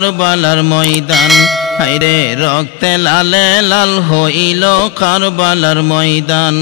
কারবালার ময়দান হায়রে রক্তে লালে লাল হইল কারবালার ময়দান।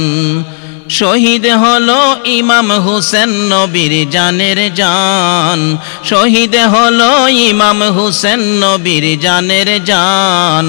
শহীদ হলো ইমাম হুসেন নবীর জানের জান, শহীদ হলো ইমাম হুসেন নবীর জানের জান।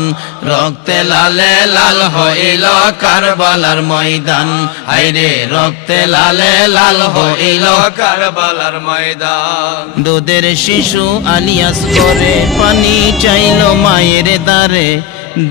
রক্তে লালে লাল হইল কারবালার ময়দান হায়রে রক্তে লালে লাল হইল কারবালার ময়দান। দুধের শিশু আলিয়াস করে পানি চাইল মায়ের দ্বারে,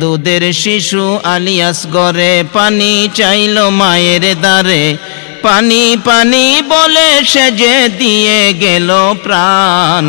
দুধের শিশু আলিয়াস গরে পানি চাইল মায়ের দ্বারে। পানি পানি বলে সে যে দিয়ে গেল প্রাণ,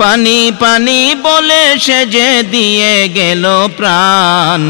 পানি পানি বলে সে যে দিয়ে গেল প্রাণ।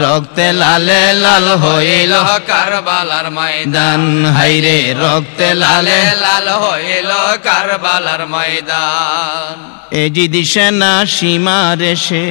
রক্তে লালে লাল হইল কারবালার ময়দান হায়রে রক্তে লালে লাল হইল কারবালার ময়দান। এজিদ সেনা সীমার এসে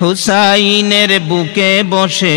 হুসাইনের বুকে বসে,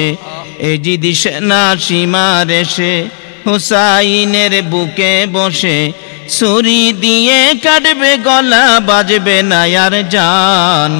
এজিদ সেনা সীমার এসে হুসাইনের বুকে বসে। ছুরি দিয়ে কাটবে গলা বাজবে না আর জান,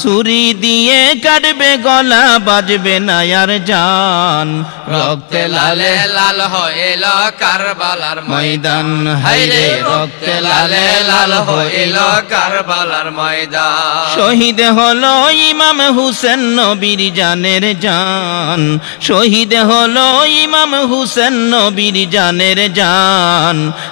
ছুরি দিয়ে কাটবে গলা বাজবে না আর জান। রক্তে লালে লাল হইল কারবালার ময়দান হায়রে রক্তে লালে লাল হইল কারবালার ময়দান। শহীদ হলো ইমাম হুসেন নবীর জানের জান, শহীদ হলো ইমাম হুসেন নবীর জানের জান।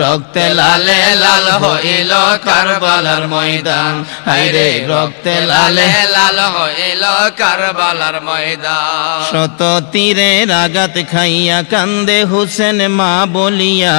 রক্তে লালে লাল হইল কারবালার ময়দান হায়রে রক্তে লালে লাল হইল কারবালার ময়দান। শত তীরের আঘাত খাইয়া কান্দে হুসেন মা বলিয়া,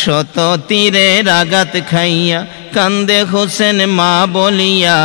শত তীরের আঘাত খাইয়া কান্দে হুসেন মা বলিয়া।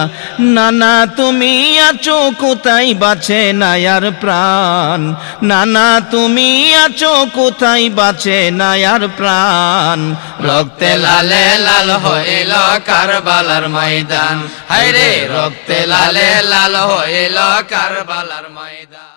নানা তুমি আছো কোথায় বাঁচে না আর প্রাণ, নানা তুমি আছো কোথায় বাঁচে না আর প্রাণ। রক্তে লালে লাল হইল কারবালার ময়দান হায়রে রক্তে লালে লাল হইল কারবালার ময়দান।